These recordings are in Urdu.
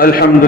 الحمد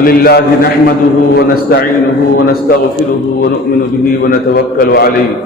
لله نحمده ونستعينه ونستغفره ونؤمن به ونتوكل عليه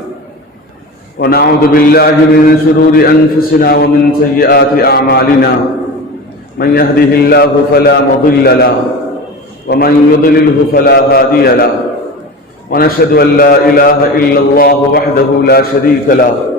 ونعوذ بالله من شرور أنفسنا ومن سيئات أعمالنا من يهده الله فلا مضل له ومن يضلله فلا هادي له ونشهد أن لا إله إلا الله وحده لا شريك له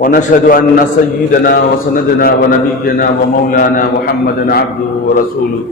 ونشهد أن سيدنا وسندنا ونبينا ومولانا محمدا عبده ورسوله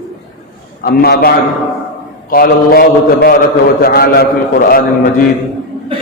أما بعد قال الله تبارك وتعالى في القرآن المجيد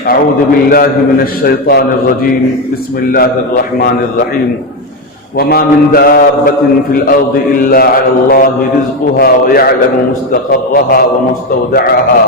أعوذ بالله من الشيطان الرجيم بسم الله الرحمن الرحيم وما من دابة في الأرض إلا على الله رزقها ويعلم مستقرها ومستودعها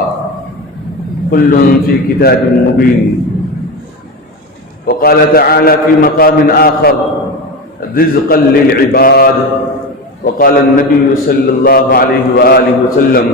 كل في كتاب مبين. وقال تعالى في مقام آخر رزقا للعباد. وقال النبي صلى الله عليه وآله وسلم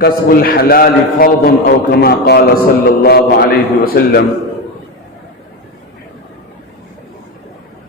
کسب الحلال فرض او كما قال صلی اللہ علیہ وسلم.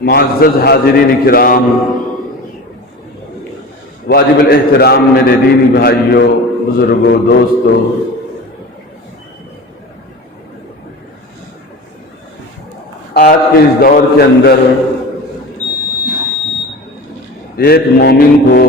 معزز حاضرین کرام، واجب الاحترام میرے دینی بھائیوں، بزرگوں، دوستوں، آج کے اس دور کے اندر ایک مومن کو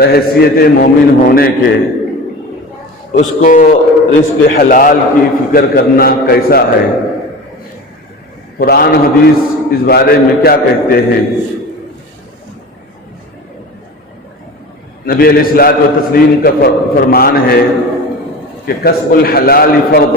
بحیثیت مومن ہونے کے اس کو رزق حلال کی فکر کرنا کیسا ہے، قرآن حدیث اس بارے میں کیا کہتے ہیں؟ نبی علیہ الصلوۃ والتسلیم کا فرمان ہے کہ کسب الحلال فرض،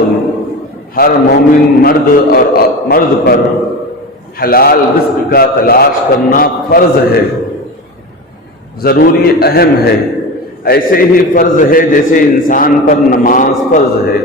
ہر مومن مرد پر حلال رزق کا تلاش کرنا فرض ہے، ضروری، اہم ہے. ایسے ہی فرض ہے جیسے انسان پر نماز فرض ہے.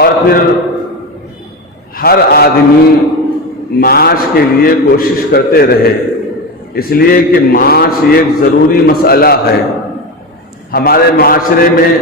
اور پھر ہر آدمی معاش کے لیے کوشش کرتے رہے، اس لیے کہ معاش ایک ضروری مسئلہ ہے. ہمارے معاشرے میں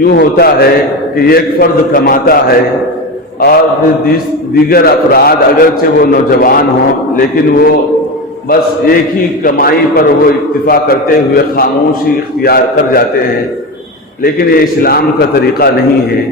یوں ہوتا ہے کہ ایک فرد کماتا ہے اور دیگر افراد اگرچہ وہ نوجوان ہوں لیکن وہ بس ایک ہی کمائی پر وہ اکتفا کرتے ہوئے خاموشی اختیار کر جاتے ہیں. لیکن یہ اسلام کا طریقہ نہیں ہے.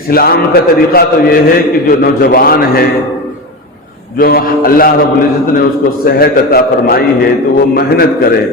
اسلام کا طریقہ تو یہ ہے کہ جو نوجوان ہے، جو اللہ رب العزت نے اس کو صحت عطا فرمائی ہے، تو وہ محنت کرے.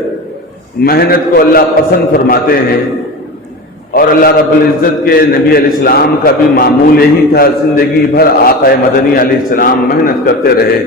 محنت کو اللہ پسند فرماتے ہیں، اور اللہ رب العزت کے نبی علیہ السلام کا بھی معمول یہی تھا. زندگی بھر آقا مدنی علیہ السلام محنت کرتے رہے.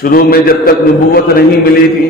شروع میں جب تک نبوت نہیں ملی تھی،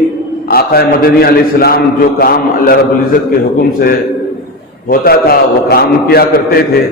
آقا مدنی علیہ السلام جو کام اللہ رب العزت کے حکم سے ہوتا تھا وہ کام کیا کرتے تھے.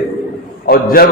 اور جب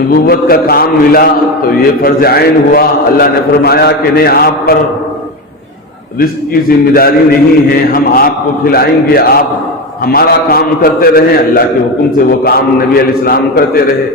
نبوت کا کام ملا تو یہ فرض عین ہوا. اللہ نے فرمایا کہ نہیں، آپ پر رزق کی ذمہ داری نہیں ہے، ہم آپ کو کھلائیں گے، آپ ہمارا کام کرتے رہیں. اللہ کے حکم سے وہ کام نبی علیہ السلام کرتے رہے.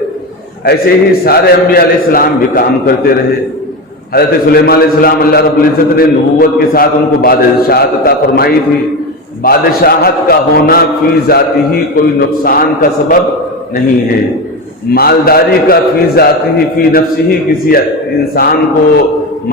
ایسے ہی سارے انبیاء علیہ السلام بھی کام کرتے رہے. حضرت سلیمان علیہ السلام اللہ رب العزت نے نبوت کے ساتھ ان کو بادشاہت عطا فرمائی تھی. بادشاہت کا ہونا فی ذاتی ہی کوئی نقصان کا سبب نہیں ہے. مالداری کا فی ذاتی ہی فی نفسی ہی کسی انسان کو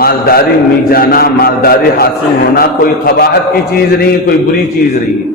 مالداری مل جانا، مالداری حاصل ہونا کوئی قباحت کی چیز نہیں، کوئی بری چیز نہیں.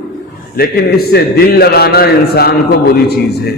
لیکن اس سے دل لگانا انسان کو بری چیز ہے.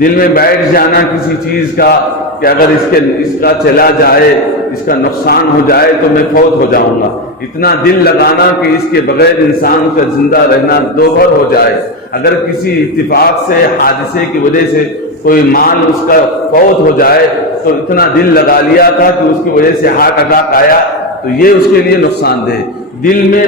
دل میں بیٹھ جانا کسی چیز کا کہ اگر اس کا چلا جائے، اس کا نقصان ہو جائے تو میں فوت ہو جاؤں گا. اتنا دل لگانا کہ اس کے بغیر انسان کا زندہ رہنا دوبھر ہو جائے. اگر کسی اتفاق سے، حادثے کی وجہ سے کوئی مال اس کا فوت ہو جائے تو اتنا دل لگا لیا تھا کہ اس کی وجہ سے ہارٹ اٹیک آیا تو یہ اس کے لیے نقصان دہ. دل میں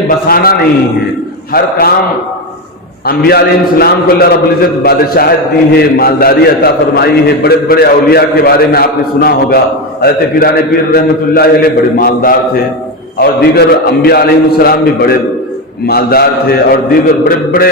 بسانا نہیں ہے. ہر کام انبیاء علیہ السلام کو اللہ رب العزت بادشاہت دی ہے، مالداری عطا فرمائی ہے. بڑے بڑے اولیاء کے بارے میں آپ نے سنا ہوگا. حضرت پیران پیر رحمۃ اللہ علیہ بڑے مالدار تھے، اور دیگر انبیاء علیہ السلام بھی بڑے مالدار تھے، اور دیگر بڑے بڑے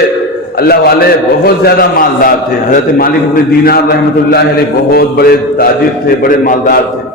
اللہ والے بہت زیادہ مالدار تھے. حضرت مالک بن دینار رحمۃ اللہ علیہ بہت بڑے تاجر تھے، بڑے مالدار تھے.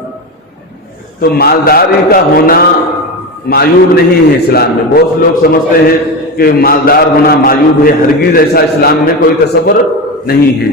تو مالداری کا ہونا معیوب نہیں ہے اسلام میں. بہت سے لوگ سمجھتے ہیں کہ مالدار ہونا معیوب ہے. ہرگز ایسا اسلام میں کوئی تصور نہیں ہے.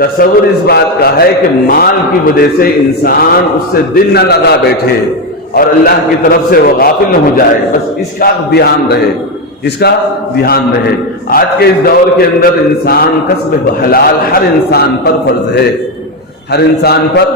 تصور اس بات کا ہے کہ مال کی وجہ سے انسان اس سے دل نہ لگا بیٹھے اور اللہ کی طرف سے وہ غافل نہ ہو جائے، بس اس کا دھیان رہے، اس کا دھیان رہے۔ آج کے اس دور کے اندر انسان کسب حلال ہر انسان پر فرض ہے، ہر انسان پر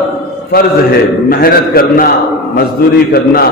فرض ہے، محنت کرنا، مزدوری کرنا۔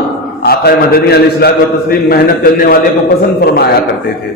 آقا مدنی علیہ الصلوۃ والتسلیم محنت کرنے والے کو پسند فرمایا کرتے تھے۔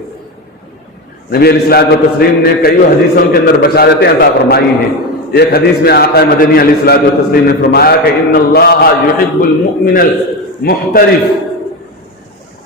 نبی علیہ الصلوۃ والتسلیم نے کئی حدیثوں کے اندر بشارتیں عطا فرمائی ہیں۔ ایک حدیث میں آقا مدنی علیہ الصلوۃ والتسلیم نے فرمایا کہ ان اللہ یحب المؤمن المحترف،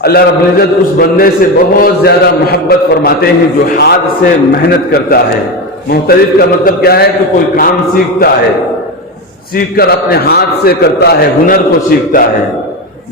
اللہ رب العزت اس بندے سے بہت زیادہ محبت فرماتے ہیں جو ہاتھ سے محنت کرتا ہے۔ محترف کا مطلب کیا ہے کہ کوئی کام سیکھتا ہے، سیکھ کر اپنے ہاتھ سے کرتا ہے، ہنر کو سیکھتا ہے۔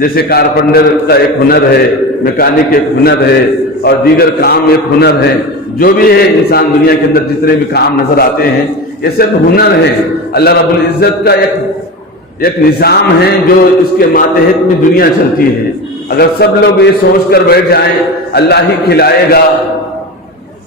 جیسے کارپینٹر کا ایک ہنر ہے، میکینک ایک ہنر ہے، اور دیگر کام ایک ہنر ہے۔ جو بھی ہے انسان دنیا کے اندر جتنے بھی کام نظر آتے ہیں یہ سب ہنر ہیں۔ اللہ رب العزت کا ایک نظام ہے جو اس کے ماتحت میں دنیا چلتی ہے۔ اگر سب لوگ یہ سوچ کر بیٹھ جائیں اللہ ہی کھلائے گا،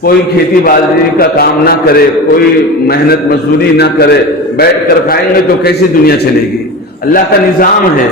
کوئی کھیتی باڑی کا کام نہ کرے، کوئی محنت مزدوری نہ کرے، بیٹھ کر کھائیں گے تو کیسی دنیا چلے گی؟ اللہ کا نظام ہے۔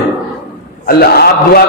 اللہ آپ دعا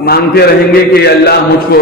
مانگتے رہیں گے کہ اللہ مجھ کو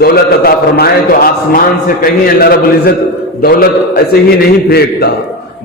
دولت عطا فرمائے، تو آسمان سے کہیں اللہ رب العزت دولت ایسے ہی نہیں پھینکتا،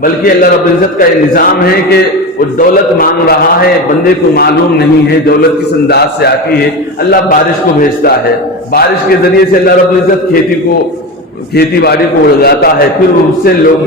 بلکہ اللہ رب العزت کا یہ نظام ہے کہ وہ دولت مانگ رہا ہے، بندے کو معلوم نہیں ہے دولت کس انداز سے آتی ہے۔ اللہ بارش کو بھیجتا ہے، بارش کے ذریعے سے اللہ رب العزت کھیتی باڑی کو اگاتا ہے، پھر اس سے لوگ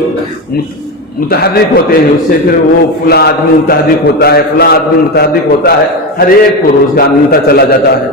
متحرک ہوتے ہیں، اس سے پھر وہ فلاں آدمی متحرک ہوتا ہے، فلاں آدمی متحرک ہوتا ہے، ہر ایک کو روزگار ملتا چلا جاتا ہے،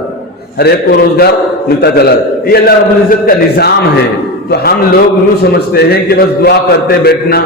ہر ایک کو روزگار ملتا چلا جاتا ہے۔ یہ اللہ رب العزت کا نظام ہے۔ تو ہم لوگ یوں سمجھتے ہیں کہ بس دعا کرتے بیٹھنا۔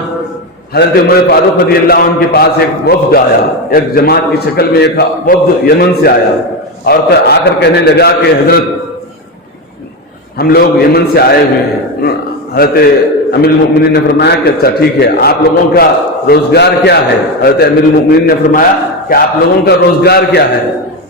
حضرت عمر فاروق رضی اللہ عنہ کے پاس ایک وفد آیا، ایک جماعت کی شکل میں ایک وفد یمن سے آیا، اور آ کر کہنے لگا کہ حضرت ہم لوگ یمن سے آئے ہوئے ہیں۔ حضرت امیر المؤمنین نے فرمایا کہ اچھا ٹھیک ہے، آپ لوگوں کا روزگار کیا ہے؟ حضرت امیر المؤمنین نے فرمایا کہ آپ لوگوں کا روزگار کیا ہے؟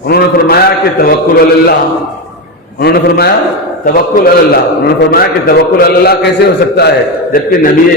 انہوں نے فرمایا کہ توکل علی اللہ۔ انہوں نے فرمایا توکل علی اللہ۔ انہوں نے فرمایا کہ توکل علی اللہ کیسے ہو سکتا ہے جبکہ نبی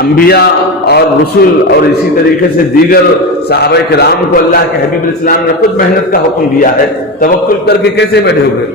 انبیاء اور رسول اور اسی طریقے سے دیگر صحابہ کرام کو اللہ کے حبیب الاسلام نے خود محنت کا حکم دیا ہے، توکل کر کے کیسے بیٹھے ہوئے؟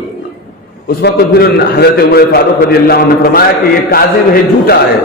اس وقت پھر حضرت عمر فاروق رضی اللہ عنہ نے فرمایا کہ یہ کاذب ہے، جھوٹا ہے،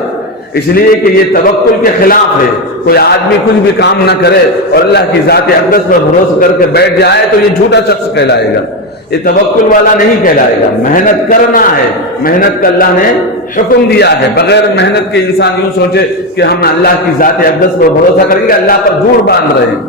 اس لیے کہ یہ توکل کے خلاف ہے۔ کوئی آدمی کچھ بھی کام نہ کرے اور اللہ کی ذات اقدس پر بھروسہ کر کے بیٹھ جائے تو یہ جھوٹا شخص کہلائے گا، یہ توکل والا نہیں کہلائے گا۔ محنت کرنا ہے، محنت کا اللہ نے حکم دیا ہے۔ بغیر محنت کے انسان یوں سوچے کہ ہم اللہ کی ذات اقدس پر بھروسہ کریں گے، اللہ پر جھوٹ باندھ رہے ہیں۔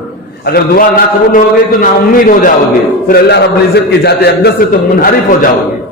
اگر دعا نہ قبول ہوگی تو نا امید ہو جاؤ گے، پھر اللہ رب العزت کی ذات اقدس سے تم منحرف ہو جاؤ گے،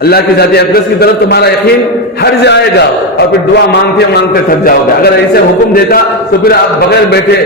اللہ کی ذات اقدس کی طرف تمہارا یقین ہٹ جائے گا اور پھر دعا مانگتے مانگتے تھک جاؤ گے۔ اگر ایسے حکم دیتا تو پھر آپ بغیر بیٹھے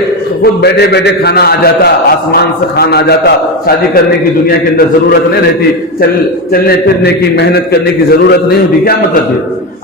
خود بیٹھے بیٹھے کھانا آ جاتا، آسمان سے کھانا آ جاتا، شادی کرنے کی دنیا کے اندر ضرورت نہیں رہتی، چلنے پھرنے کی محنت کرنے کی ضرورت نہیں ہوتی۔ کیا مطلب ہے؟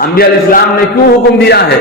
انبیاء علیہ السلام نے کیوں حکم دیا ہے؟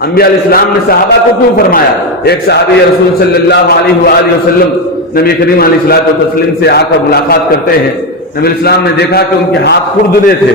انبیاء علیہ السلام نے صحابہ کو کیوں فرمایا؟ ایک صحابی رسول صلی اللہ علیہ وآلہ وسلم نبی کریم علیہ الصلوۃ والتسلیم سے آ کر ملاقات کرتے ہیں۔ نبی السلام نے دیکھا کہ ان کے ہاتھ کھردرے تھے۔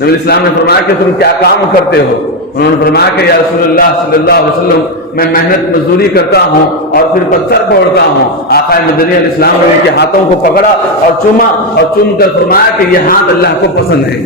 نبی السلام نے فرمایا کہ تم کیا کام کرتے ہو؟ انہوں نے فرمایا کہ یا رسول اللہ صلی اللہ علیہ وسلم میں محنت مزدوری کرتا ہوں اور پھر پتھر پھوڑتا ہوں۔ آقا مدنی علیہ السلام نے ان کے ہاتھوں کو پکڑا اور چوما اور چوم کر فرمایا کہ یہ ہاتھ اللہ کو پسند ہے۔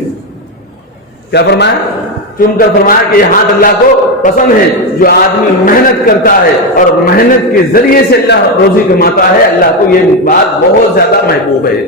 کیا فرمایا؟ چوم کر فرمایا کہ یہ ہاتھ اللہ کو پسند ہے۔ جو آدمی محنت کرتا ہے اور محنت کے ذریعے سے اللہ روزی کماتا ہے، اللہ کو یہ بات بہت زیادہ محبوب ہے۔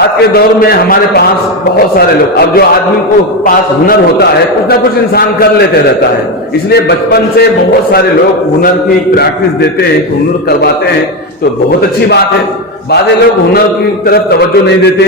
آج کے دور میں ہمارے پاس بہت سارے لوگ، اب جو آدمی کو پاس ہنر ہوتا ہے کچھ نہ کچھ انسان کر لیتے رہتا ہے، اس لیے بچپن سے بہت سارے لوگ ہنر کی پریکٹس دیتے ہیں، ہنر کرواتے ہیں، تو بہت اچھی بات ہے۔ بعض لوگ ہنر کی طرف توجہ نہیں دیتے،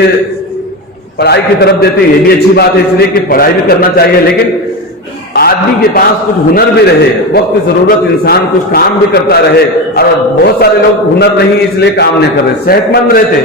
پڑھائی کی طرف دیتے، یہ بھی اچھی بات ہے، اس لیے کہ پڑھائی بھی کرنا چاہیے، لیکن آدمی کے پاس کچھ ہنر بھی رہے، وقت کی ضرورت انسان کچھ کام بھی کرتا رہے۔ اور بہت سارے لوگ ہنر نہیں اس لیے کام نہیں کر رہے، صحت مند رہتے،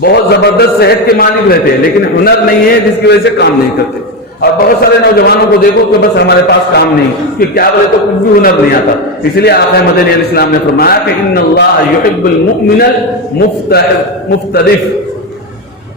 بہت زبردست صحت کے مالک رہتے ہیں، لیکن ہنر نہیں ہے جس کی وجہ سے کام نہیں کرتے۔ اور بہت سارے نوجوانوں کو دیکھو کہ بس ہمارے پاس کام نہیں، کہ کیا بولے تو کچھ بھی ہنر نہیں آتا۔ اس لیے آقا مدنی علیہ السلام نے فرمایا کہ ان اللہ یحب المؤمن المحترف،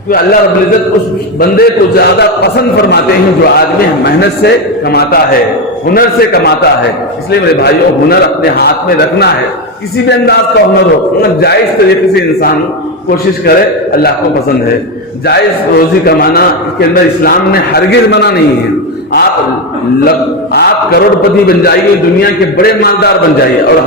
کہ اللہ رب العزت اس بندے کو زیادہ پسند فرماتے ہیں جو آدمی محنت سے کماتا ہے، ہنر سے کماتا ہے۔ اس لیے میرے بھائیوں، ہنر اپنے ہاتھ میں رکھنا ہے، کسی بھی انداز کا ہنر ہو، مگر جائز طریقے سے انسان کوشش کرے، اللہ کو پسند ہے۔ جائز روزی کمانا کے اندر اسلام میں ہرگز منع نہیں ہے۔ آپ کروڑ پتی بن جائیے، دنیا کے بڑے مالدار بن جائیے، اور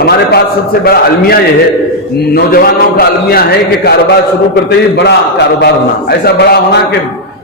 ہمارے پاس سب سے بڑا المیہ یہ ہے، نوجوانوں کا المیہ ہے کہ کاروبار شروع کرتے ہی بڑا کاروبار ہونا، ایسا بڑا ہونا کہ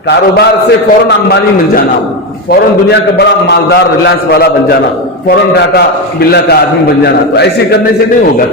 کاروبار سے فوراً امبانی مل جانا، فوراً دنیا کا بڑا مالدار ریلائنس والا بن جانا، فوراً ٹاٹا برلا کا آدمی بن جانا۔ تو ایسے کرنے سے نہیں ہوگا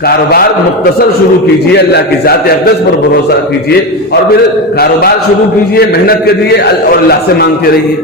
کاروبار مختصر شروع کیجئے، اللہ کی ذات اقدس پر بھروسہ کیجئے، اور پھر کاروبار شروع کیجئے، محنت کریے اور اللہ سے مانگتے رہیے،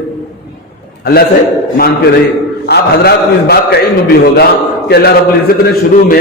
اللہ سے مانگتے رہیے۔ آپ حضرات کو اس بات کا علم بھی ہوگا کہ اللہ رب العزت نے شروع میں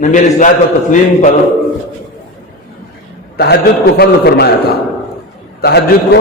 نبی علیہ الصلوۃ والتسلیم پر تہجد کو فرض فرمایا تھا۔ تہجد کو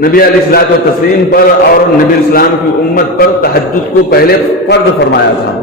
نبی علیہ الصلوۃ والتسلیم پر اور نبی الاسلام کی امت پر تہجد کو پہلے فرض فرمایا تھا۔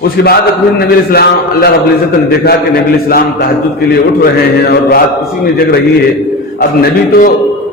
اس کے بعد پھر نبی الاسلام، اللہ رب العزت نے دیکھا کہ نبی الاسلام تہجد کے لیے اٹھ رہے ہیں اور رات کسی میں جگ رہی ہے۔ اب نبی تو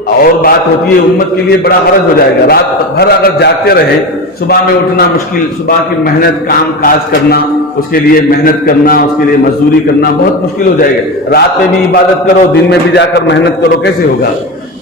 اور بات ہوتی ہے، امت کے لیے بڑا حرج ہو جائے گا، رات بھر اگر جاگتے رہے، صبح میں اٹھنا مشکل، صبح کی محنت، کام کاج کرنا، اس کے لیے محنت کرنا، اس کے لیے مزدوری کرنا بہت مشکل ہو جائے گا۔ رات میں بھی عبادت کرو، دن میں بھی جا کر محنت کرو، کیسے ہوگا؟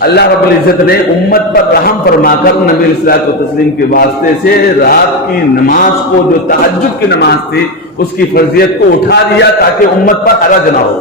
اللہ رب العزت نے امت پر رحم فرما کر نبی علیہ الصلوۃ والتسلیم کے واسطے سے رات کی نماز کو، جو تہجد کی نماز تھی، اس کی فرضیت کو اٹھا دیا تاکہ امت پر حرج نہ ہو،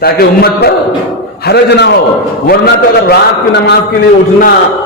تاکہ امت پر حرج نہ ہو۔ ورنہ تو اگر رات کی نماز کے لیے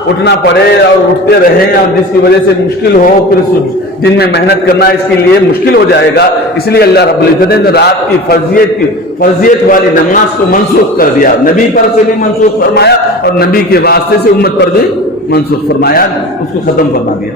اٹھنا پڑے اور اٹھتے رہیں، اور جس کی وجہ سے مشکل ہو، پھر دن میں محنت کرنا اس کے لیے مشکل ہو جائے گا۔ اس لیے اللہ رب العزت نے رات کی فرضیت والی نماز کو منسوخ کر دیا، نبی پر سے بھی منسوخ فرمایا اور نبی کے واسطے سے امت پر بھی منسوخ فرمایا، اس کو ختم فرما دیا۔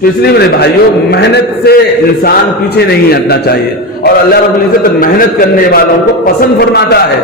تو اس لیے میرے بھائیوں، محنت سے انسان پیچھے نہیں ہٹنا چاہیے، اور اللہ رب العزت محنت کرنے والوں کو پسند فرماتا ہے،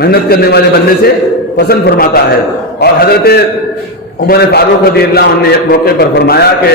محنت کرنے والے بندے سے پسند فرماتا ہے۔ اور حضرت عمر فاروق رضی اللہ عنہ نے ایک موقع پر فرمایا کہ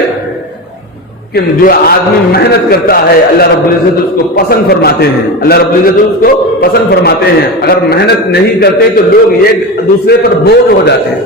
جو آدمی محنت کرتا ہے، اللہ رب العزت اس کو پسند فرماتے ہیں، اللہ رب العزت اس کو پسند فرماتے ہیں۔ اگر محنت نہیں کرتے تو لوگ ایک دوسرے پر بوجھ ہو جاتے ہیں۔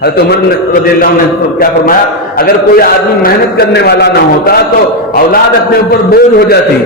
حضرت عمر رضی اللہ عنہ نے کیا فرمایا؟ اگر کوئی آدمی محنت کرنے والا نہ ہوتا تو اولاد اپنے اوپر بوجھ ہو جاتی،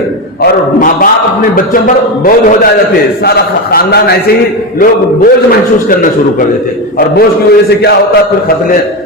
اور ماں باپ اپنے بچوں پر بوجھ ہو جاتے، سارا خاندان ایسے ہی لوگ بوجھ محسوس کرنا شروع کر دیتے، اور بوجھ کی وجہ سے کیا ہوتا؟ پھر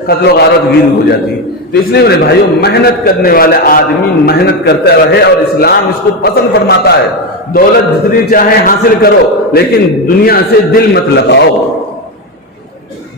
قتل و غارت گیر ہو جاتی۔ تو اس لیے میرے بھائیوں، محنت کرنے والے آدمی محنت کرتا رہے، اور اسلام اس کو پسند فرماتا ہے۔ دولت جتنی چاہے حاصل کرو، لیکن دنیا سے دل مت لگاؤ،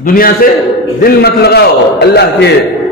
دنیا سے دل مت لگاؤ۔ اللہ کے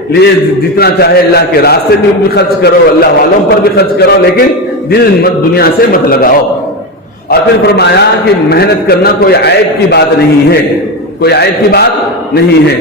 لیے جتنا چاہے اللہ کے راستے میں بھی خرچ کرو، اللہ والوں پر بھی خرچ کرو، لیکن دل مت دنیا سے مت لگاؤ۔ اور پھر فرمایا کہ محنت کرنا کوئی عیب کی بات نہیں ہے، کوئی عیب کی بات نہیں ہے۔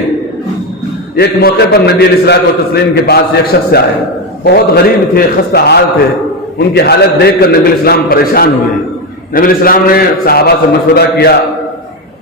ایک موقع پر نبی علیہ الصلوۃ والتسلیم کے پاس ایک شخص آئے، بہت غریب تھے، خستہ حال تھے۔ ان کی حالت دیکھ کر نبی علیہ السلام پریشان ہوئے۔ نبی علیہ السلام نے صحابہ سے مشورہ کیا،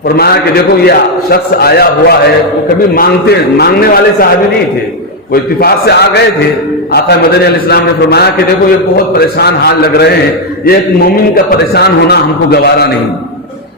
فرمایا کہ دیکھو یہ شخص آیا ہوا ہے، وہ کبھی مانگنے والے صحابی نہیں تھے، وہ اتفاق سے آ گئے تھے۔ آقا مدنی علیہ السلام نے فرمایا کہ دیکھو یہ بہت پریشان حال لگ رہے ہیں، یہ ایک مومن کا پریشان ہونا ہم کو گوارا نہیں۔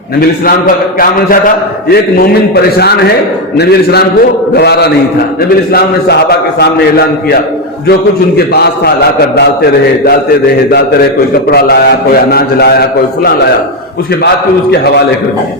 نبی علیہ السلام کا کیا منشا تھا؟ ایک مومن پریشان ہے، نبی علیہ السلام کو گوارا نہیں تھا۔ نبی علیہ السلام نے صحابہ کے سامنے اعلان کیا، جو کچھ ان کے پاس تھا لا کر ڈالتے رہے، کوئی کپڑا لایا، کوئی اناج لایا، کوئی فلاں لایا، اس کے بعد پھر اس کے حوالے کر دیے۔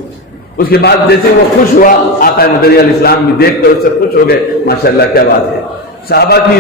اس کے بعد جیسے وہ خوش ہوا، آقا مدنی علیہ السلام بھی دیکھ کر اس سے خوش ہو گئے، ماشاءاللہ کیا بات ہے۔ صحابہ کی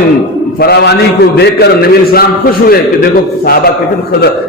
فراوانی کو دیکھ کر نبی علیہ السلام خوش ہوئے کہ دیکھو صحابہ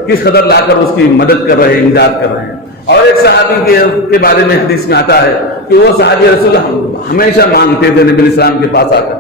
کس قدر لا کر اس کی مدد کر رہے ہیں، امداد کر رہے ہیں۔ اور ایک صحابی کے بارے میں حدیث میں آتا ہے کہ وہ صحابی رسول اللہ ہمیشہ مانگتے تھے نبی علیہ السلام کے پاس آ کر،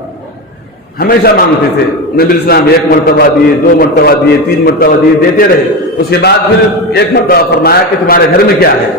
ہمیشہ مانگتے تھے۔ نبی علیہ السلام ایک مرتبہ دیے، 2 مرتبہ دیے، 3 مرتبہ دیے، دیتے رہے۔ اس کے بعد پھر ایک مرتبہ فرمایا کہ تمہارے گھر میں کیا ہے؟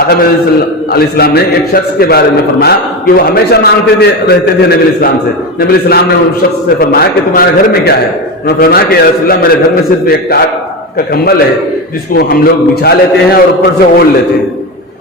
آقا علیہ السلام نے ایک شخص کے بارے میں فرمایا کہ وہ ہمیشہ مانگتے رہتے تھے نبی علیہ السلام سے۔ نبی علیہ السلام نے اس شخص سے فرمایا کہ تمہارے گھر میں کیا ہے؟ انہوں نے فرمایا کہ یا رسول اللہ میرے گھر میں صرف ایک ٹاٹ کا کمبل ہے جس کو ہم لوگ بچھا لیتے ہیں اور اوپر سے اوڑھ لیتے ہیں،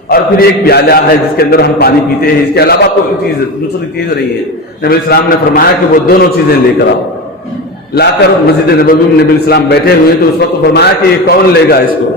اور پھر ایک پیالہ ہے جس کے اندر ہم پانی پیتے ہیں، اس کے علاوہ کوئی دوسری چیز نہیں ہے۔ نبی علیہ السلام نے فرمایا کہ وہ دونوں چیزیں لے کر آؤ۔ لا کر مسجد نبوی میں نبی علیہ السلام بیٹھے ہوئے تو اس وقت فرمایا کہ یہ کون لے گا اس کو؟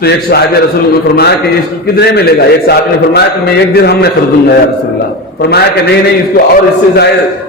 تو ایک صحابی رسول نے فرمایا کہ اس کو کتنے ملے گا؟ ایک صحابی نے فرمایا کہ میں 1 درہم میں خریدوں گا یا رسول اللہ۔ فرمایا کہ نہیں اس کو اور اس سے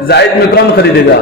زائد میں کم خریدے گا۔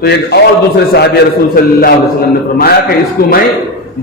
تو ایک اور دوسرے صحابی رسول صلی اللہ علیہ وسلم نے فرمایا کہ اس کو میں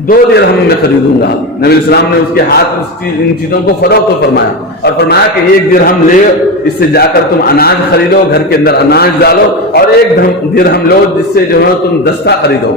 2 درہم میں خریدوں گا۔ نبی السلام نے اس کے ہاتھ ان چیزوں کو فروخت فرمایا اور فرمایا کہ 1 درہم لے، اس سے جا کر تم اناج خریدو، گھر کے اندر اناج ڈالو، اور 1 درہم لو جس سے جو ہے تم دستہ خریدو۔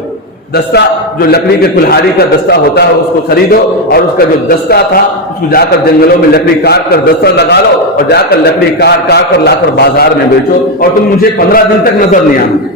دستہ جو لکڑی کے کلہاڑی کا دستہ ہوتا ہے اس کو خریدو، اور اس کا جو دستہ تھا اس کو جا کر جنگلوں میں لکڑی کاٹ کر دستہ لگا لو، اور جا کر لکڑی کاٹ کر لا کر بازار میں بیچو، اور تم مجھے 15 دن تک نظر نہیں آنا،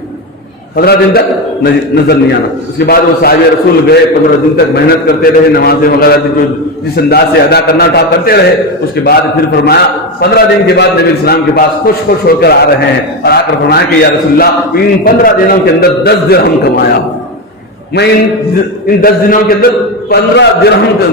15 دن تک نظر نہیں آنا۔ اس کے بعد وہ صحابہ رسول گئے، 15 دن تک محنت کرتے رہے، نمازیں وغیرہ جو جس انداز سے ادا کرنا تھا کرتے رہے۔ اس کے بعد پھر فرمایا 15 دن کے بعد نبی السلام کے پاس خوش ہو کر آ رہے ہیں، اور آ کر فرمایا کہ یا رسول اللہ ان 15 دنوں کے اندر 10 درہم کمایا، میں ان 10 دنوں کے اندر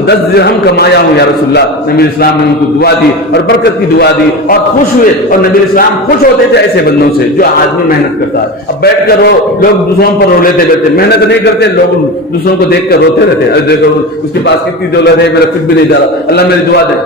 10 درہم کمایا ہوں یا رسول اللہ۔ نبی اسلام نے ان کو دعا دی اور برکت کی دعا دی اور خوش ہوئے، اور نبی اسلام خوش ہوتے تھے ایسے بندوں سے جو آدمی محنت کرتا ہے۔ اب بیٹھ کر لوگ دوسروں پر رو لیتے بیٹھتے، محنت نہیں کرتے، لوگ دوسروں کو دیکھ کر روتے رہتے، ارے دیکھو اس کے پاس کتنی دولت ہے، میرا کچھ بھی نہیں جا رہا، اللہ میری دعا دے۔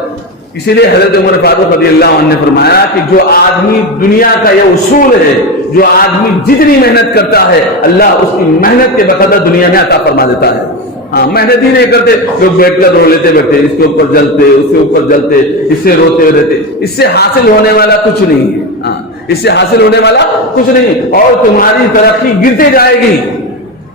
اسی لیے حضرت عمر فاروق رضی اللہ عنہ نے فرمایا کہ جو آدمی، دنیا کا یہ اصول ہے، جو آدمی جتنی محنت کرتا ہے اللہ اس کی محنت کے بقدر دنیا میں عطا فرما دیتا ہے۔ ہاں محنت ہی نہیں کرتے، لوگ بیٹھ کر رو لیتے بیٹھتے، اس کے اوپر جلتے، اس کے اوپر جلتے، اس سے روتے رہتے، اس سے حاصل ہونے والا کچھ نہیں ہے۔ ہاں اس سے حاصل ہونے والا کچھ نہیں، اور تمہاری ترقی گرتے جائے گی،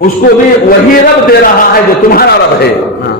اس کو بھی وہی رب دے رہا ہے جو تمہارا رب ہے۔ ہاں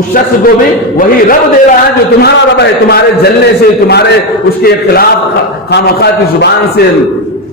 اس شخص کو بھی وہی رب دے رہا ہے جو تمہارا رب ہے۔ تمہارے جلنے سے، تمہارے اس کے خلاف خامخواہ کی زبان سے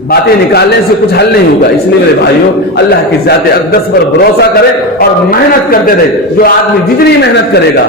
باتیں نکالنے سے کچھ حل نہیں ہوگا۔ اس لیے میرے بھائیوں اللہ کی ذات اقدس پر بھروسہ کرے اور محنت کرتے رہے۔ جو آدمی جتنی محنت کرے گا،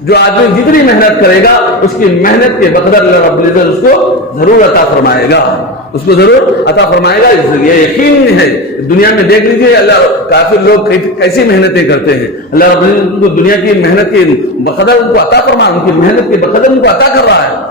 جو آدمی جتنی محنت کرے گا، اس کی محنت کے بقدر اللہ رب العزت اس کو ضرور عطا فرمائے گا، اس کو ضرور عطا فرمائے گا۔ یہ یقین ہے۔ دنیا میں دیکھ لیجئے اللہ کافر لوگ کیسی محنتیں کرتے ہیں، اللہ رب العزت ان کو دنیا کی محنت کے بقدر ان کو عطا فرما، ان کی محنت کے بقدر ان کو عطا کر رہا ہے۔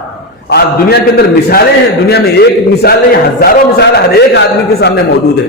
آج دنیا کے اندر مثالیں ہیں، دنیا میں ایک مثال نہیں ہزاروں مثال ہر ایک آدمی کے سامنے موجود ہے۔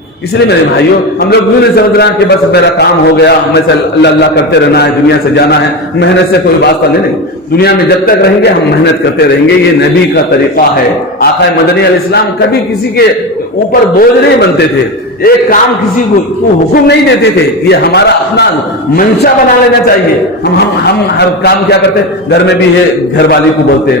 اس لیے میرے بھائیوں ہم لوگ یوں نہیں سمجھ رہے ہیں کہ بس میرا کام ہو گیا، ہمیں اللہ اللہ کرتے رہنا ہے، دنیا سے جانا ہے، محنت سے کوئی واسطہ نہیں۔ دنیا میں جب تک رہیں گے ہم محنت کرتے رہیں گے، یہ نبی کا طریقہ ہے۔ آقا مدنی علیہ السلام کبھی کسی کے اوپر بوجھ نہیں بنتے تھے، ایک کام کسی کو حکم نہیں دیتے تھے، یہ ہمارا اپنا منشا بنا لینا چاہیے۔ ہم ہر کام کیا کرتے ہیں، گھر میں بھی ہے گھر والی کو بولتے ہیں،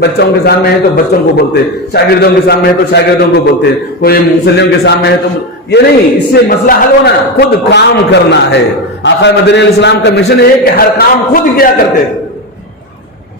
بچوں کے سامنے ہے تو بچوں کو بولتے ہیں، شاگردوں کے سامنے ہے تو شاگردوں کو بولتے ہیں، کوئی مسلم کے سامنے ہے تو یہ نہیں، اس سے مسئلہ حل ہونا، خود کام کرنا ہے۔ آقا مدنی علیہ السلام کا مشن ہے کہ ہر کام خود کیا کرتے،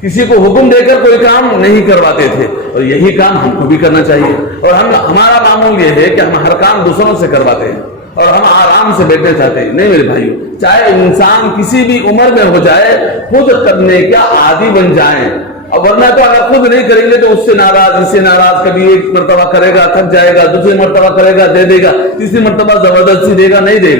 کسی کو حکم دے کر کوئی کام نہیں کرواتے تھے، اور یہی کام ہم کو بھی کرنا چاہیے۔ اور ہمارا معمول یہ ہے کہ ہم ہر کام دوسروں سے کرواتے ہیں اور ہم آرام سے بیٹھنا چاہتے ہیں۔ نہیں میرے بھائیوں، چاہے انسان کسی بھی عمر میں ہو جائے، خود کرنے کا عادی بن جائیں، اور ورنہ تو اگر خود نہیں کریں گے تو اس سے ناراض، اس سے ناراض، کبھی ایک مرتبہ کرے گا تھک جائے گا، دوسری مرتبہ کرے گا دے دے گا، تیسری مرتبہ زبردستی دے گا نہیں دے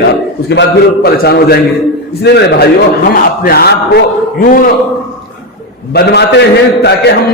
گا، اس کے بعد پھر پریشان ہو جائیں گے۔ اس لیے میرے بھائیوں ہم اپنے آپ کو یوں بدماتے ہیں تاکہ ہم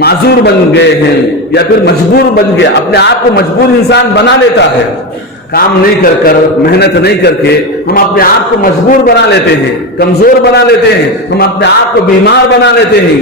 معذور بن گئے ہیں یا پھر مجبور بن گئے، اپنے آپ کو مجبور انسان بنا لیتا ہے، کام نہیں کر محنت نہیں کر کے ہم اپنے آپ کو مجبور بنا لیتے ہیں، کمزور بنا لیتے ہیں، ہم اپنے آپ کو بیمار بنا لیتے ہیں،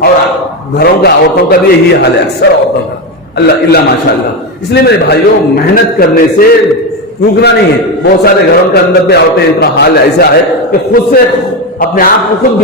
اور گھروں کا عورتوں کا بھی یہی حال ہے، اکثر عورتوں کا، اللہ ماشاء اللہ۔ اس لیے میرے بھائیوں محنت کرنے سے چوکنا نہیں ہے۔ بہت سارے گھروں کے اندر بھی عورتیں کا حال ایسا ہے کہ خود سے اپنے آپ کو خود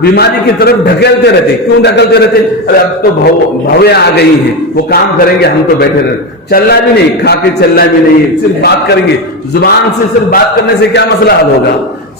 بیماری کی طرف ڈھکیلتے رہتے۔ کیوں ڈھکیلتے رہتے؟ ارے اب تو بھویں آ گئی ہیں، وہ کام کریں گے ہم تو بیٹھے رہے، چلنا بھی نہیں، کھا کے چلنا بھی نہیں، صرف بات کریں گے، زبان سے صرف بات کرنے سے کیا مسئلہ حل ہوگا؟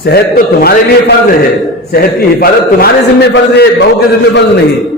صحت تو تمہارے لیے فرض ہے، صحت کی حفاظت تمہارے ذمہ فرض ہے، بہو کے ذمہ فرض نہیں،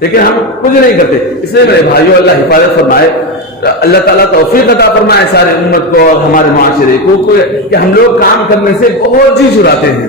لیکن ہم کچھ نہیں کرتے۔ اس لیے میرے بھائیوں اللہ حفاظت فرمائے، اللہ تعالیٰ توفیق عطا فرمائے سارے امت کو اور ہمارے معاشرے کو کہ ہم لوگ کام کرنے سے بہت جی چراتے ہیں،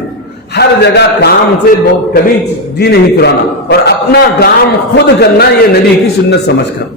ہر جگہ کام سے کبھی جی نہیں چرانا، اور اپنا کام خود کرنا یہ نبی کی سنت سمجھ کر،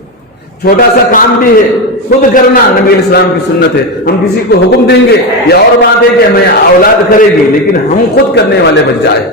چھوٹا سا کام بھی ہے خود کرنا نبی علیہ السلام کی سنت ہے۔ ہم کسی کو حکم دیں گے یا اور بات ہے کہ ہمیں اولاد کرے گی، لیکن ہم خود کرنے والے بن جائے،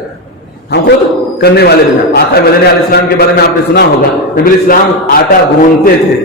ہم خود کرنے والے بن جائے۔ آقا مدنی علیہ السلام کے بارے میں آپ نے سنا ہوگا، نبی علیہ السلام آٹا گھونتے تھے،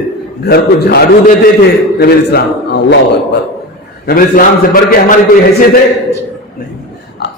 گھر کو جھاڑو دیتے تھے نبی علیہ السلام، اللہ اکبر۔ نبی علیہ السلام سے بڑھ کے ہماری کوئی حیثیت ہے نہیں۔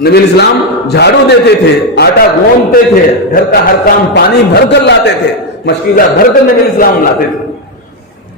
نبی علیہ السلام جھاڑو دیتے تھے، آٹا گوندتے تھے، گھر کا ہر کام پانی بھر کر لاتے تھے، مشکیزہ بھر کر نبی علیہ السلام لاتے تھے۔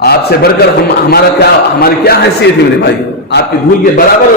آپ سے بڑھ کر ہماری کیا حیثیت ہے میرے بھائی؟ آپ کی دھول کے برابر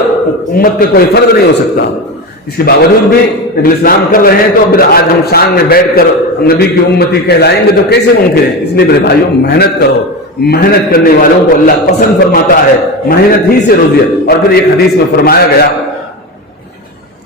امت کا کوئی فرد نہیں ہو سکتا۔ اس کے باوجود بھی نبی علیہ السلام کر رہے ہیں، تو پھر آج ہم شان میں بیٹھ کر نبی کی امتی کہلائیں گے تو کیسے ممکن ہے؟ اس لیے میرے بھائیوں محنت کرو، محنت کرنے والوں کو اللہ پسند فرماتا ہے، محنت ہی سے روزی ہے۔ اور پھر ایک حدیث میں فرمایا گیا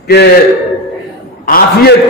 کہ عافیت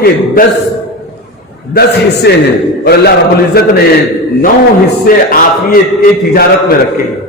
کے 10 حصے ہیں، اور اللہ رب العزت نے 9 حصے عافیت کے تجارت میں رکھے ہیں۔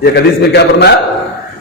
ایک حدیث میں کیا فرمایا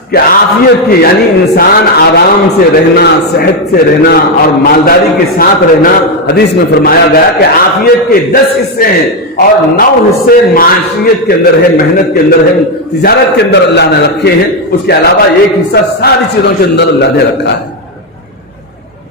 کہ عافیت کی یعنی انسان آرام سے رہنا، صحت سے رہنا اور مالداری کے ساتھ رہنا، حدیث میں فرمایا گیا کہ عافیت کے 10 حصے ہیں اور 9 حصے معاشیت کے اندر ہے، محنت کے اندر ہے، تجارت کے اندر اللہ نے رکھے ہیں۔ اس کے علاوہ ایک حصہ ساری چیزوں کے اندر اللہ نے رکھا ہے،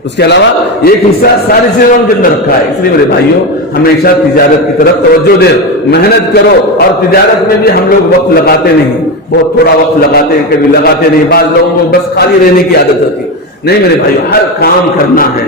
اس کے علاوہ ایک حصہ ساری چیزوں کے اندر رکھا ہے۔ اس لیے میرے بھائیوں ہمیشہ تجارت کی طرف توجہ دے، محنت کرو۔ اور تجارت میں بھی ہم لوگ وقت لگاتے نہیں، بہت تھوڑا وقت لگاتے ہیں، کبھی لگاتے نہیں۔ بعض لوگوں کو بس خالی رہنے کی عادت ہوتی ہے۔ نہیں میرے بھائیوں، ہر کام کرنا ہے،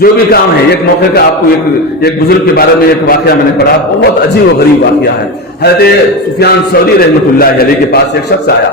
جو بھی کام ہے۔ ایک موقع کا آپ کو ایک بزرگ کے بارے میں ایک واقعہ میں نے پڑھا، بہت عجیب و غریب واقعہ ہے۔ حضرت سفیان ثوری رحمۃ اللہ علیہ کے پاس ایک شخص آیا،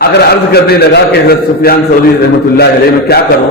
اگر عرض کرنے لگا کہ حضرت سفیان ثوری رحمۃ اللہ علیہ میں کیا کروں؟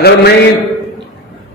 اگر میں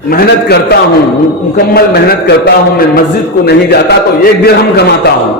محنت کرتا ہوں، مکمل محنت کرتا ہوں، میں مسجد کو نہیں جاتا تو 1 درہم کماتا ہوں،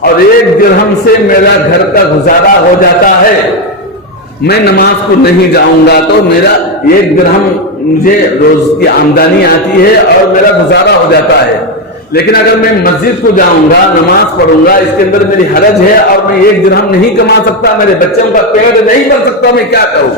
اور 1 درہم سے میرا گھر کا گزارا ہو جاتا ہے۔ میں نماز کو نہیں جاؤں گا تو میرا 1 درہم مجھے روز کی آمدنی آتی ہے اور میرا گزارا ہو جاتا ہے۔ لیکن اگر میں مسجد کو جاؤں گا، نماز پڑھوں گا، اس کے اندر میری حرج ہے اور میں 1 درہم نہیں کما سکتا، میرے بچوں کا پیٹ نہیں بھر سکتا، میں کیا کروں؟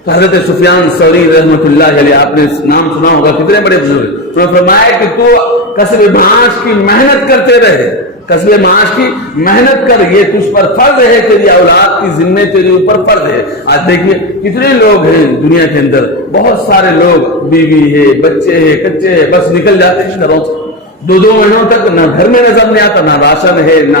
تو حضرت سفیان ثوری رحمۃ اللہ علیہ، آپ نے نام سنا ہوگا، کتنے بڑے بزرگ، انہوں نے فرمایا کہ تو کسب معاش کی محنت کرتے رہے، کسب معاش کی محنت کر، یہ تجھ پر فرض ہے، تیری اولاد کی ذمہ تیرے اوپر فرض ہے۔ آج دیکھیے کتنے لوگ ہیں دنیا کے اندر، بہت سارے لوگ بیوی ہے، بچے ہیں، کچے ہیں، بس نکل جاتے ہیں گھروں سے، 2 مہینوں تک نہ گھر میں نظر نہیں آتا، نہ راشن ہے، نہ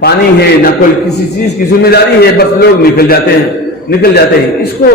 پانی ہے، نہ کوئی کسی چیز کی ذمہ داری ہے، بس لوگ نکل جاتے ہیں۔ اس کو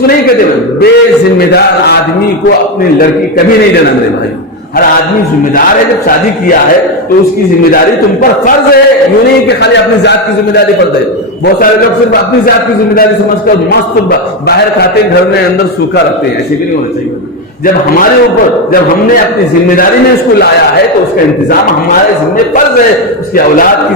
نہیں کہتے بے ذمہ دار آدمی کو اپنی لڑکی کبھی نہیں دینا میرے بھائی۔ ہر آدمی ذمہ دار ہے، جب شادی کیا ہے تو اس کی ذمہ داری تم پر فرض ہے، یوں نہیں کہ خالی اپنی ذات کی ذمہ داری پر دے۔ بہت سارے لوگ صرف اپنی ذات کی ذمہ داری سمجھ کر مست باہر کھاتے، گھر میں اندر سوکھا رکھتے ہیں، ایسے بھی نہیں ہونا چاہیے۔ جب ہمارے اوپر، جب ہم نے اپنی ذمہ داری میں اس کو لایا ہے تو اس کا انتظام ہمارے ذمہ فرض ہے، اس کی اولاد کی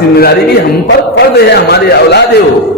ذمہ داری بھی ہم پر فرض ہے، ہماری اولاد ہے وہ۔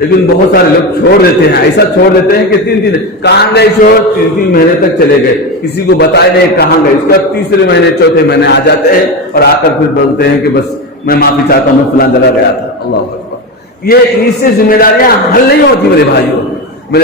لیکن بہت سارے لوگ چھوڑ دیتے ہیں، ایسا چھوڑ دیتے ہیں کہ 3 کہاں گئے چھوڑ، 3 مہینے تک چلے گئے، کسی کو بتائے نہیں کہاں گئے، اس کا 3 مہینے 4 مہینے آ جاتے ہیں اور آ کر پھر بولتے ہیں کہ بس میں معافی چاہتا ہوں، میں فلاں جگہ گیا تھا۔ اللہ اکبر۔ یہ اس سے ذمہ داریاں حل نہیں ہوتی میرے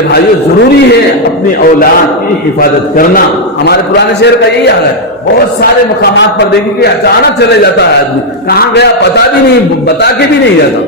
بھائیوں، ضروری ہے اپنی اولاد کی حفاظت کرنا۔ ہمارے پرانے شہر کا یہی حال ہے، بہت سارے مقامات پر دیکھیں کہ اچانک چلے جاتا ہے آدمی، کہاں گیا پتا بھی نہیں، بتا کے بھی نہیں جاتا۔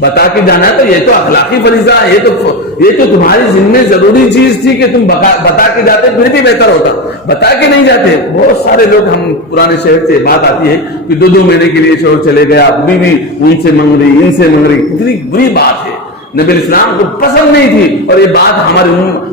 بتا کے جانا ہے تو یہ تو اخلاقی فریضہ ہے، یہ تو تمہاری ذمہ ضروری چیز تھی کہ تم بتا کے جاتے پھر بھی بہتر ہوتا، بتا کے نہیں جاتے۔ بہت سارے لوگ، ہم پرانے شہر سے بات آتی ہے کہ 2 مہینے کے لیے چھوڑ چلے گیا، بیوی ان سے منگ رہی، ان سے منگ رہی، کتنی بری بات ہے، نبی علیہ السلام کو پسند نہیں تھی، اور یہ بات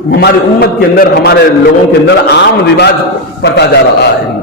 ہماری امت کے اندر، ہمارے لوگوں کے اندر عام رواج پڑتا جا رہا ہے۔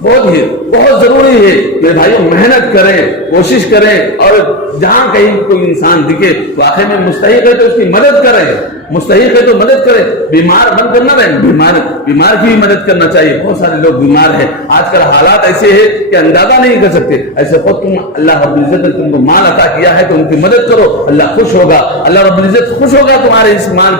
بہت ضروری ہے میرے بھائیوں، محنت کریں، کوشش کریں، اور جہاں کہیں کوئی انسان دکھے واقعی میں مستحق ہے تو اس کی مدد کریں، مستحق ہے تو مدد کریں، بیمار بن کر نہ رہیں، بیمار کی بھی مدد کرنا چاہیے۔ بہت سارے لوگ بیمار ہیں، آج کل حالات ایسے ہیں کہ اندازہ نہیں کر سکتے، ایسے خود تم اللہ رب العزت نے تم کو مال عطا کیا ہے تو ان کی مدد کرو، اللہ خوش ہوگا، اللہ رب العزت خوش ہوگا تمہارے اس مال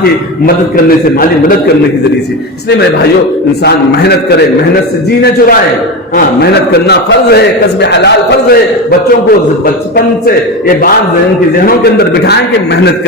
کی مدد کرنے سے، مالی مدد کرنے کے ذریعے سے۔ اس لیے میرے بھائیوں، انسان محنت کرے، محنت سے جی نہ چرائے۔ ہاں، محنت کرنا فرض ہے، کسب حلال فرض ہے۔ بچوں کو بچپن سے یہ بات ان کے ذہنوں کے اندر بٹھائیں کہ محنت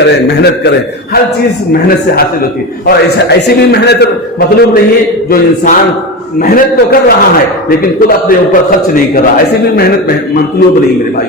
کریں، ہر چیز محنت سے حاصل ہوتی ہے، اور ایسی بھی محنت مطلوب نہیں ہے جو انسان محنت تو کر رہا ہے لیکن خود اپنے اوپر خرچ نہیں کر رہا، ایسی بھی محنت مطلوب نہیں میرے بھائی۔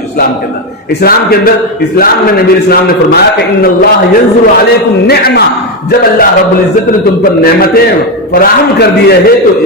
اسلام میں نبی اسلام نے فرمایا کہ ان اللہ ینظر علیکم نعمہ، جب اللہ رب العزت نے تم پر نعمتیں فراہم کر دیے ہے تو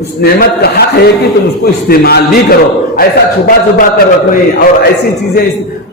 اس نعمت کا حق ہے کہ تم اس کو استعمال بھی کرو۔ ایسا چھپا کر رکھنے اور ایسی چیزیں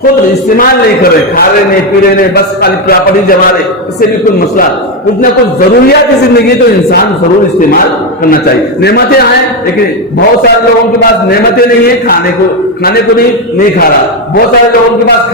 خود استعمال نہیں کر رہے، کھا رہے نہیں، پی رہے نہیں، بس خالی پراپرٹی جما رہے، اس سے بھی کوئی مسئلہ، کچھ نہ کچھ ضروریات زندگی تو انسان ضرور استعمال کرنا چاہیے۔ نعمتیں آئیں لیکن بہت سارے لوگوں کے پاس نعمتیں نہیں ہیں، کھانے کو نہیں کھا رہا، بہت سارے لوگوں کے پاس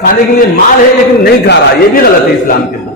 کھانے کے لیے مال ہے لیکن نہیں کھا رہا، یہ بھی غلط ہے اسلام کے اندر۔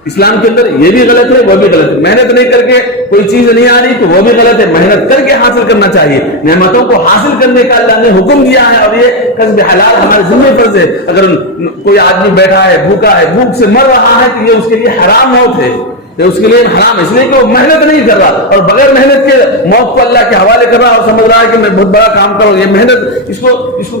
اسلام کے اندر یہ بھی غلط ہے، وہ بھی غلط ہے۔ محنت نہیں کر کے کوئی چیز نہیں آ رہی تو وہ بھی غلط ہے، محنت کر کے حاصل کرنا چاہیے۔ نعمتوں کو حاصل کرنے کا اللہ نے حکم دیا ہے اور یہ کسب حلال ہمارے ذمہ فرض ہے۔ اگر کوئی آدمی بیٹھا ہے، بھوکا ہے، بھوک سے مر رہا ہے تو یہ اس کے لیے حرام موت ہے، یہ اس کے لیے حرام، اس لیے کہ وہ محنت نہیں کر رہا اور بغیر محنت کے موت کو اللہ کے حوالے کر رہا اور سمجھ رہا ہے کہ میں بہت بڑا کام کروں، یہ محنت اس کو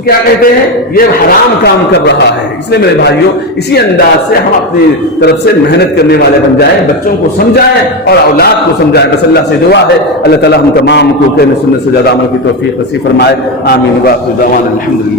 کیا کہتے ہیں؟ یہ حرام کام کر رہا ہے۔ اس لیے میرے بھائیوں، اسی انداز سے ہم اپنی طرف سے محنت کرنے والے بن جائیں، بچوں کو سمجھائیں اور اولاد کو سمجھائیں۔ بس اللہ سے دعا ہے اللہ تعالی ہم تمام کو کہنے سننے سے زیادہ عمل کی توفیق نصیب فرمائے، آمین۔ وآخر دعوانا الحمدللہ۔